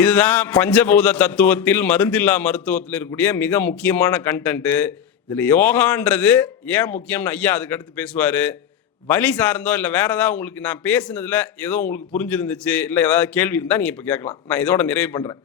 இதுதான் பஞ்சபூத தத்துவத்தில் மருந்தில்லா மருத்துவத்தில் இருக்கக்கூடிய மிக முக்கியமான கண்டென்ட்டு. இதில் யோகான்றது ஏன் முக்கியம்னு ஐயா அதுக்கு அடுத்து பேசுவார். வழி சார்ந்தோ இல்லை வேற ஏதாவது உங்களுக்கு நான் பேசுனதுல ஏதோ உங்களுக்கு புரிஞ்சிருந்துச்சு, இல்லை ஏதாவது கேள்வி இருந்தால் நீங்கள் இப்போ கேட்கலாம். நான் இதோட நிறைவு பண்ணுறேன்.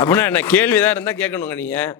அப்படின்னா என்ன கேள்வி தான் இருந்தால் கேட்கணுங்க. நீங்கள்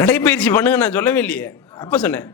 நடைப்பயிற்சி பண்ணுங்க நான் சொல்லவே இல்லையே, அப்போ சொன்னேன்.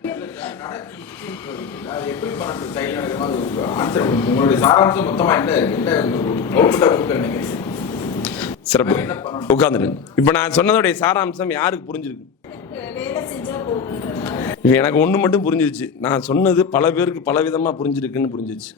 சிறப்பு. உட்காந்துரு. இப்போ நான் சொன்னதோடைய சாராம்சம் யாருக்கு புரிஞ்சிருக்கு? எனக்கு ஒன்று மட்டும் புரிஞ்சிருச்சு. நான் சொன்னது பல பேருக்கு பல விதமாக புரிஞ்சிருக்குன்னு புரிஞ்சிருச்சு.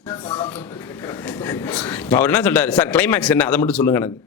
இப்போ அவர் என்ன சொல்றாரு, சார் கிளைமேக்ஸ் என்ன அதை மட்டும் சொல்லுங்க. எனக்கு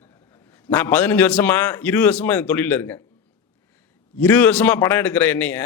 நான் 15 வருஷமா 20 வருஷமா இந்த தொழிலில் இருக்கேன். 20 வருஷமா படம் எடுக்கிற என்னைய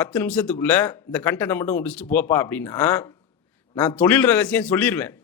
10 நிமிஷத்துக்குள்ள இந்த கண்டென்ட்டை மட்டும் முடிச்சுட்டு போப்பா அப்படின்னா நான் தொழில் ரகசியம் சொல்லிடுவேன்.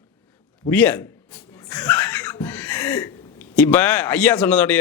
புரியாது. இப்போ ஐயா சொன்னதோடைய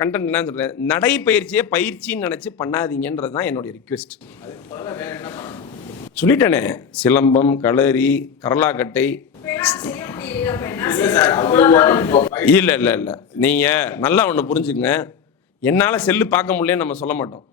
கண்டென்ட் என்ன சொல்கிறேன், நடைப்பயிற்சியை பயிற்சின்னு நினச்சி பண்ணாதீங்கன்றது தான் என்னுடைய ரிக்வெஸ்ட். சொல்லிட்டேனே, சிலம்பம், களரி, கரலாக்கட்டை. இல்லை இல்லை இல்லை, நீங்கள் நல்லா ஒன்று புரிஞ்சுக்கங்க. என்னால் செல்லு பார்க்க முடியலன்னு நம்ம சொல்ல மாட்டோம்.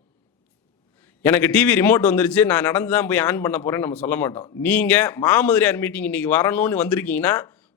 எனக்கு டிவி ரிமோட் வந்துருச்சு நான் நடந்து தான் போய் ஆன் பண்ண போகிறேன்னு நம்ம சொல்ல மாட்டோம். நீங்கள் மாமதுரையார் மீட்டிங் இன்றைக்கி வரணும்னு வந்திருக்கீங்கன்னா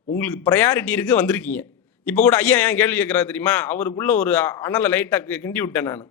உங்களுக்கு ப்ரையாரிட்டி இருக்குது, வந்திருக்கீங்க. இப்போ கூட ஐயா ஏன் கேள்வி கேட்குறாரு தெரியுமா, அவருக்குள்ள ஒரு அனலை லைட்டாக கிண்டி விட்டேன் நான்.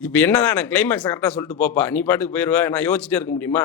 இப்போ என்னதான் எனக்கு கிளைமேக்ஸை கரெக்டாக சொல்லிட்டு போப்பா, நீ பாட்டுக்கு போயிடுவேன், நான் யோசிச்சுட்டே இருக்க முடியுமா?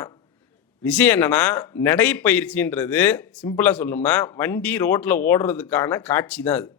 விஷயம் என்னன்னா, நடைப்பயிற்சின்றது சிம்பிளாக சொல்லணும்னா வண்டி ரோட்டில் ஓடுறதுக்கான காட்சி தான் அது.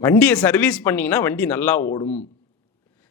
வண்டியை சர்வீஸ் பண்ணிங்கன்னா வண்டி நல்லா ஓடும்.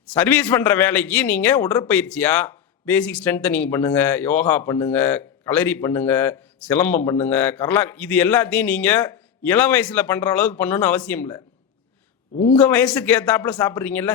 சர்வீஸ் பண்ணுற வேலைக்கு நீங்கள் உடற்பயிற்சியாக பேசிக் ஸ்ட்ரென்த்தை நீங்கள் பண்ணுங்கள், யோகா பண்ணுங்கள், களரி பண்ணுங்கள், சிலம்பம் பண்ணுங்கள், கரலா, இது எல்லாத்தையும் நீங்கள் இளம் வயசில் பண்ணுற அளவுக்கு பண்ணணும்னு அவசியம் இல்லை. உங்கள் வயசுக்கு ஏற்றாப்புல சாப்பிட்றீங்கல்ல,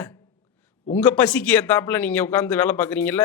உங்கள் பசிக்கு ஏற்றாப்புல நீங்கள் உட்காந்து வேலை பார்க்குறீங்கல்ல,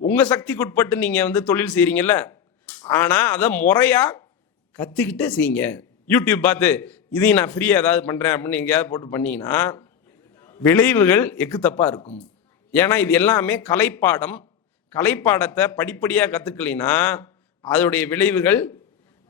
உங்கள் சக்திக்கு உட்பட்டு நீங்கள் வந்து தொழில் செய்கிறீங்கல்ல, ஆனால் அதை முறையாக கற்றுக்கிட்டே செய்யுங்க. யூடியூப் பார்த்து இதையும் நான் ஃப்ரீயாக ஏதாவது பண்ணுறேன் அப்படின்னு எங்கேயாவது போட்டு பண்ணிங்கன்னா விளைவுகள் எக்குத்தப்பாக இருக்கும். ஏன்னா இது எல்லாமே கலைப்பாடம். கலைப்பாடத்தை படிப்படியாக கற்றுக்கலைன்னா அதோடைய விளைவுகள்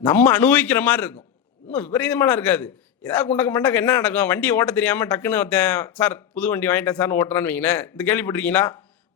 நம்ம அனுபவிக்கிற மாதிரி இருக்கும். இன்னும் விபரீதமான இருக்காது. ஏதாவது குண்டக்க மண்டக்க என்ன நடக்கும், வண்டியை ஓட்ட தெரியாமல் டக்குன்னு சார் புது வண்டி வாங்கிட்டேன் சார்னு ஓட்டுறான்னு வைங்களேன். இந்த கேள்விப்பட்டிருக்கீங்களா?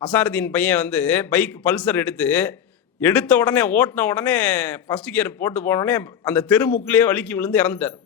அசாரதீன் பையன் வந்து பைக் பல்சர் எடுத்த உடனே ஓட்டின உடனே ஃபர்ஸ்ட் கியர் போட்டு போனோடனே அந்த தெருமுக்குள்ளேயே வலிக்கு விழுந்து இறந்துட்டார்.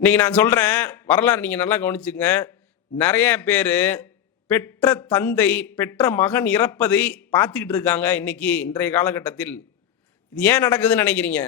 இன்னைக்கு நான் சொல்கிறேன் வரலாறு நீங்கள் நல்லா கவனிச்சுங்க. நிறைய பேர் பெற்ற தந்தை பெற்ற மகன் இறப்பதை பார்த்துக்கிட்டு இருக்காங்க இன்னைக்கு இன்றைய காலகட்டத்தில். இது ஏன் நடக்குதுன்னு நினைக்கிறீங்க?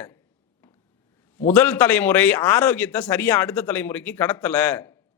முதல் தலைமுறை ஆரோக்கியத்தை சரியாக அடுத்த தலைமுறைக்கு கடத்தலை.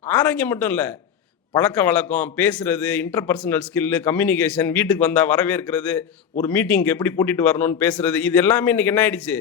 ஆரோக்கியம் மட்டும் இல்லை, பழக்க வழக்கம், பேசுறது, இன்டர்பர்சனல் ஸ்கில்லு, கம்யூனிகேஷன், வீட்டுக்கு வந்தால் வரவேற்கிறது, ஒரு மீட்டிங்க்கு எப்படி கூட்டிகிட்டு வரணும்னு பேசுறது, இது எல்லாமே இன்னைக்கு என்ன ஆயிடுச்சு,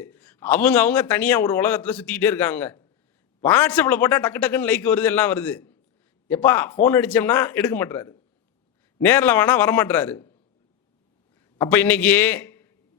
அவங்க தனியாக ஒரு உலகத்தில் சுற்றிக்கிட்டே இருக்காங்க. வாட்ஸ்அப்பில் போட்டால் டக்கு டக்குன்னு லைக் வருது, எல்லாம் வருது. எப்பா ஃபோன் அடித்தோம்னா எடுக்க மாட்டுறாரு, நேரில் வேணா வரமாட்டுறாரு. அப்போ இன்னைக்கு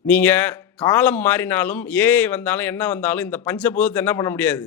நீங்கள் காலம் மாறினாலும் ஏஐ வந்தாலும் என்ன வந்தாலும் இந்த பஞ்சபூதத்தை என்ன பண்ண முடியாது.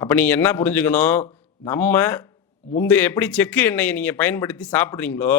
அப்போ நீங்கள் என்ன புரிஞ்சுக்கணும், நம்ம முந்தைய எப்படி செக்கு எண்ணெயை நீங்கள் பயன்படுத்தி சாப்பிட்றீங்களோ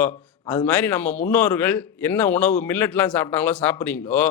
அது மாதிரி நம்ம முன்னோர்கள் என்ன உணவு மில்லட்லாம் சாப்பிட்டாங்களோ சாப்பிட்றீங்களோ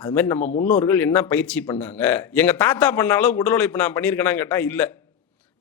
அது மாதிரி நம்ம முன்னோர்கள் என்ன பயிற்சி பண்ணாங்க. எங்கள் தாத்தா பண்ணாலும் உடல் உழைப்பு நான் பண்ணியிருக்கேனான்னு கேட்டால் இல்லை.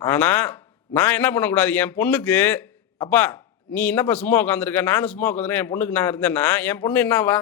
ஆனால் நான் என்ன பண்ணக்கூடாது, என் பொண்ணுக்கு அப்பா நீ என்னப்பா சும்மா உட்காந்துருக்க, நானும் சும்மா உட்காந்துருக்கேன், என் பொண்ணுக்கு நான் இருந்தேன்னா என் பொண்ணு என்னவா,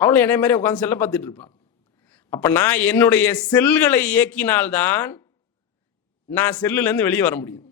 அவளும் என்னை மாதிரி உட்காந்து செல்லை பார்த்துட்டு இருப்பான். அப்போ நான் என்னுடைய செல்களை இயக்கினால்தான் நான் செல்லுலேருந்து வெளியே வர முடியும்.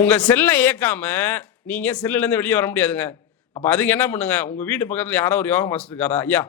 உங்கள் செல்லை இயக்காம நீங்கள் செல்லுலேருந்து வெளியே வர முடியாதுங்க. அப்போ அதுக்கு என்ன பண்ணுங்க, உங்கள் வீட்டு பக்கத்தில் யாரோ ஒரு யோகா மாஸ்டர் இருக்காரா, ஐயா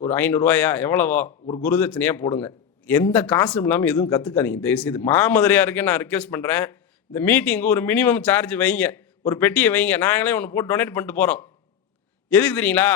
ஒரு 500 ரூபாயா எவ்வளவோ ஒரு குருதட்சணையாக போடுங்க. எந்த காசும் இல்லாமல் எதுவும் கற்றுக்காதீங்க தயவுசெய்து. மாமதுரையாருக்கே நான் ரிக்வெஸ்ட் பண்ணுறேன், இந்த மீட்டிங்கு ஒரு மினிமம் சார்ஜ் வைங்க, ஒரு பெட்டியை வைங்க. நாங்களே ஒன்று போட்டு டொனேட் பண்ணிட்டு போகிறோம். எதுக்கு தெரியுங்களா,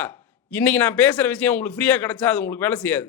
இன்றைக்கி நான் பேசுகிற விஷயம் உங்களுக்கு ஃப்ரீயாக கிடச்சா அது உங்களுக்கு வேலை செய்யாது.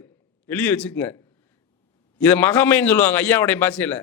எழுதி வச்சுக்கோங்க. இதை மகமைன்னு சொல்லுவாங்க ஐயாவுடைய பாஷையில்.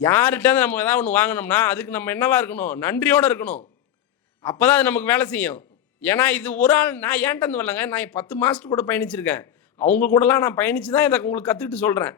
யார்கிட்ட நம்ம ஏதாவது ஒன்று வாங்கினோம்னா அதுக்கு நம்ம என்னவா இருக்கணும், நன்றியோடு இருக்கணும். அப்போ தான் அது நமக்கு வேலை செய்யும். ஏன்னா இது ஒரு ஆள், நான் ஏன்ட்டு வரலங்க, நான் 10 மாஸ்டர் கூட பயணிச்சிருக்கேன். அவங்க கூடலாம் நான் பயணித்து தான் இதை உங்களுக்கு கற்றுக்கிட்டு சொல்கிறேன்.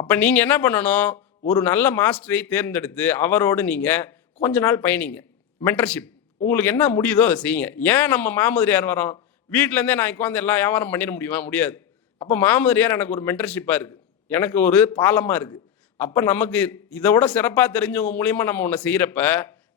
அப்போ நீங்கள் என்ன பண்ணணும், ஒரு நல்ல மாஸ்டரை தேர்ந்தெடுத்து அவரோடு நீங்கள் கொஞ்ச நாள் பயணிங்க. மென்டர்ஷிப் உங்களுக்கு என்ன முடியுதோ அதை செய்யுங்க. ஏன் நம்ம மாமதுரையார் வரோம், வீட்டிலேருந்தே நான் உட்காந்து எல்லா வியாபாரம் பண்ணிட முடியுமா, முடியாது. அப்போ மாமதுரையார் எனக்கு ஒரு மென்டர்ஷிப்பாக இருக்குது, எனக்கு ஒரு பாலமாக இருக்குது. அப்போ நமக்கு இதை விட சிறப்பாக தெரிஞ்சவங்க மூலியமாக நம்ம ஒன்று செய்கிறப்ப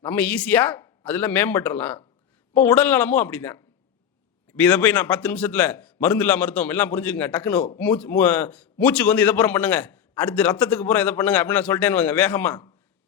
நம்ம ஈஸியாக அதில் மேம்பட்டுறலாம். இப்போ உடல் நலமும் அப்படி தான். இப்போ இதை போய் நான் 10 நிமிஷத்தில் மருந்தில்லா மருத்துவம் எல்லாம் புரிஞ்சுக்குங்க, டக்குன்னு மூச்சுக்கு வந்து இதை புறம் பண்ணுங்க, அடுத்து ரத்தத்துக்கு புறம் இதை பண்ணுங்க அப்படின்னு நான் சொல்லிட்டேன்னு வாங்க, வேகமாக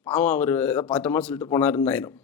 பாவம் அவர் ஏதோ பார்த்தோமா சொல்லிட்டு போனாருன்னு ஆயிரும்.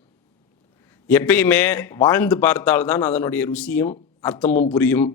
எப்பயுமே வாழ்ந்து பார்த்தால்தான் அதனுடைய ருசியும் அர்த்தமும் புரியும்.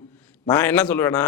நான் என்ன சொல்லுவேன்னா,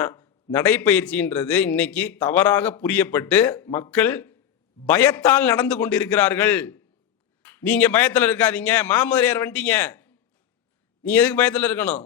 நடைப்பயிற்சின்றது இன்னைக்கு தவறாக புரியப்பட்டு மக்கள் பயத்தால் நடந்து கொண்டு இருக்கிறார்கள். நீங்க பயத்தில் இருக்காதீங்க, மாமதுரையார் வந்துட்டீங்க, நீ எதுக்கு பயத்தில் இருக்கணும்?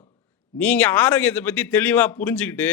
நீங்க ஆரோக்கியத்தை பற்றி தெளிவாக புரிஞ்சுக்கிட்டு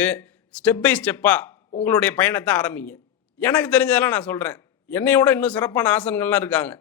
ஸ்டெப் பை ஸ்டெப்பாக உங்களுடைய பயணத்தை ஆரம்பிங்க. எனக்கு தெரிஞ்சதெல்லாம் நான் சொல்கிறேன், என்னையோட இன்னும் சிறப்பான ஆசனங்கள்லாம் இருக்காங்க.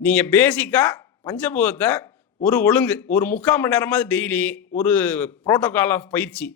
நீங்கள் பேசிக்காக பஞ்சபூதத்தை ஒரு ஒழுங்கு ஒரு 3/4 மணி நேரமாவது டெய்லி ஒரு ப்ரோட்டோகால் ஆஃப் பயிற்சி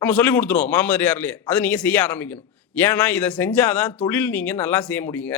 நம்ம சொல்லி கொடுத்துருவோம் மாமதுரையார்லேயே. அதை நீங்கள் செய்ய ஆரம்பிக்கணும். ஏன்னா இதை செஞ்சால் தான் தொழில் நீங்கள் நல்லா செய்ய முடியுங்க.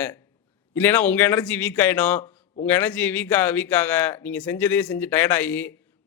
இல்லைன்னா உங்கள் எனர்ஜி வீக் ஆகிடும். உங்கள் எனர்ஜி வீக்காக நீங்கள் செஞ்சதே செஞ்சு டயர்டாகி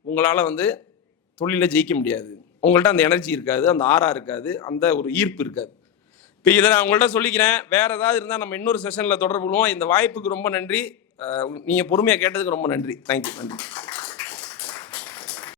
உங்களால் வந்து தொழிலில் ஜெயிக்க முடியாது. உங்கள்கிட்ட அந்த எனர்ஜி இருக்காது, அந்த ஆறா இருக்காது, அந்த ஒரு ஈர்ப்பு இருக்காது. இப்போ இதை நான் உங்கள்கிட்ட சொல்லிக்கிறேன். வேறு ஏதாவது இருந்தால் நம்ம இன்னொரு செஷனில் தொடர்பு கொள்வோம். இந்த வாய்ப்புக்கு ரொம்ப நன்றி. நீங்கள் பொறுமையாக கேட்டதுக்கு ரொம்ப நன்றி. தேங்க்யூ. நன்றி.